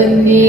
ಬನ್ನಿ.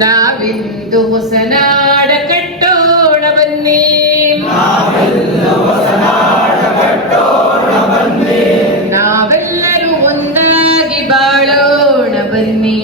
ನಾವಿಂದು ಹೊಸನಾಡ ಕಟ್ಟೋಣ ಬನ್ನಿ. ನಾವೆಲ್ಲರೂ ಒಂದಾಗಿ ಬಾಳೋಣ ಬನ್ನಿ.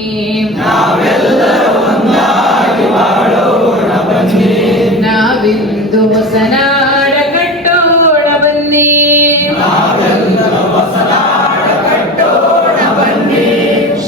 ನಾವಿಂದು ಹೊಸನಾಡ ಕಟ್ಟೋಣ ಬನ್ನಿ.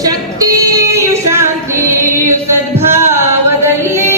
ಶಕ್ತಿಯು ಶಾಂತಿಯು ಸದ್ಭಾವದಲ್ಲಿ.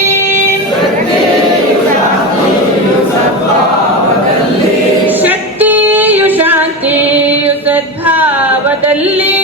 ಶಕ್ತಿಯು ಶಾಂತಿಯು ಸದ್ಭಾವದಲ್ಲಿ.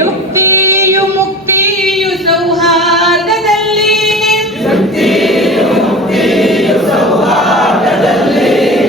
ಯುಕ್ತಿಯು ಮುಕ್ತಿಯು ಸೌಹಾರ್ದದಲ್ಲಿ.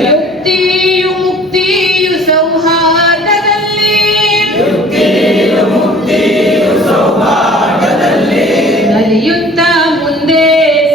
ಯುಕ್ತಿಯು ಮುಕ್ತಿಯು ಸೌಹಾರ್ದದಲ್ಲಿ. ನಲಿಯುತ್ತಾ ಮುಂದೆ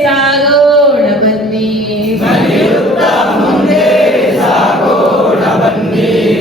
ಸಾಗೋಣ ಬನ್ನಿ.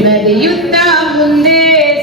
ನಲಿಯುತ್ತಾ ಮುಂದೆ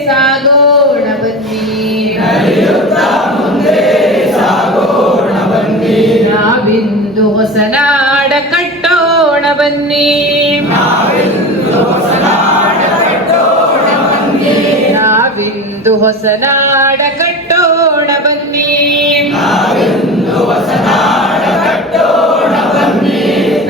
ಸಾಗೋಣ ಬನ್ನಿ. ನಾವಿಂದು ಹೊಸನಾಡ ಕಟ್ಟೋಣ ಬನ್ನಿ. ನಾವಿಂದು ಹೊಸನಾಡ ಕಟ್ಟೋಣ ಬನ್ನಿ.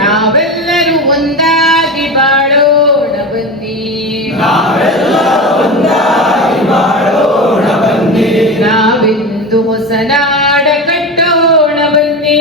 ನಾವೆಲ್ಲರೂ ಒಂದಾಗಿ ಬಾಳೋಣ ಬನ್ನಿ. ನಾವಿಂದು ಹೊಸನಾಡ ಕಟ್ಟೋಣ ಬನ್ನಿ.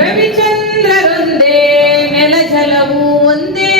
ರವಿಚಂದ್ರರೊಂದೇ ನೆಲಜಲವು ಒಂದೇ.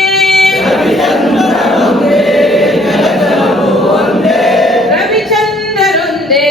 ರವಿಚಂದ್ರರೊಂದೇ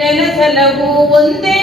ನೆಲಜಲವು ಒಂದೇ.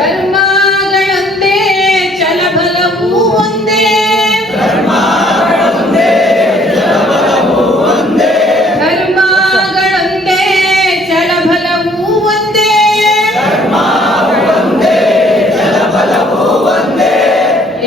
ಧರ್ಮಗಳೊಂದೇ ಛಲಬಲವೂ ಒಂದೇ. ಧರ್ಮಗಳೊಂದೇ ಛಲಬಲವೂ ಒಂದೇ.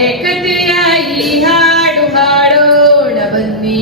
ಏಕತೆಯ ಈ ಹಾಡು ಹಾಡೋಣ ಬನ್ನಿ.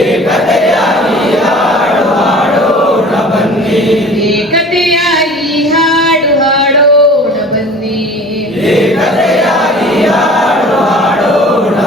ಏಕತೆಯ ಈ ಹಾಡು ಹಾಡೋಣ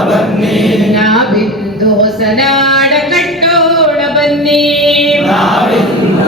ಬನ್ನಿ. ನಾವಿಂದು ಹೊಸನಾಡ ಕಟ್ಟೋಣ ಬನ್ನಿ. ನಾವಿಂದು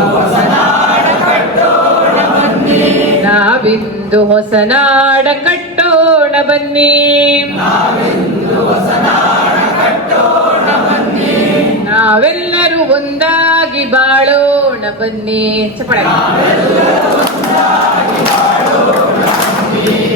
ಹೊಸನಾಡ ಕಟ್ಟೋಣ ಬನ್ನಿ. ನಾವೆಲ್ಲರೂ ಒಂದಾಗಿ ಬಾಳೋಣ ಬನ್ನಿ. ಚಪ್ಪಾಳೆ.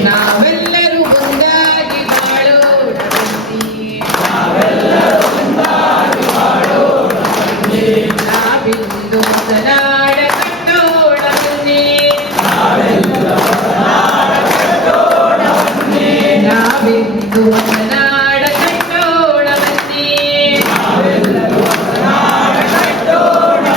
ನಾವೆಲ್ಲರೂ ಒಂದಾಗಿ ಬಾಳೋಣ ಬನ್ನಿ. ನಾವಿಂದು ಹೊಸನಾಡ ಕಟ್ಟೋಣ ಬನ್ನಿ. ನಾವಿಂದು ಹೊಸನಾಡ ಕಟ್ಟೋಣ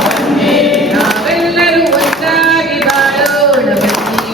ಬನ್ನಿ. ನಾವೆಲ್ಲರೂ ಒಂದಾಗಿ ಬಾಳೋಣ ಬನ್ನಿ.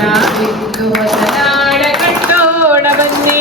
ನಾವಿಂದು ಹೊಸನಾಡ ಕಟ್ಟೋಣ ಬನ್ನಿ.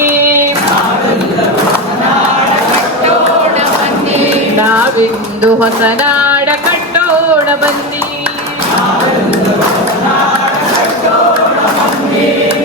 ನಾವಿಂದು ಹೊಸನಾಡ ಕಟ್ಟೋಣ ಬನ್ನಿ.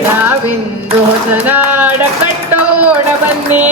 ನಾವಿಂದು ಹೊಸನಾಡ ಕಟ್ಟೋಣ ಬನ್ನಿ.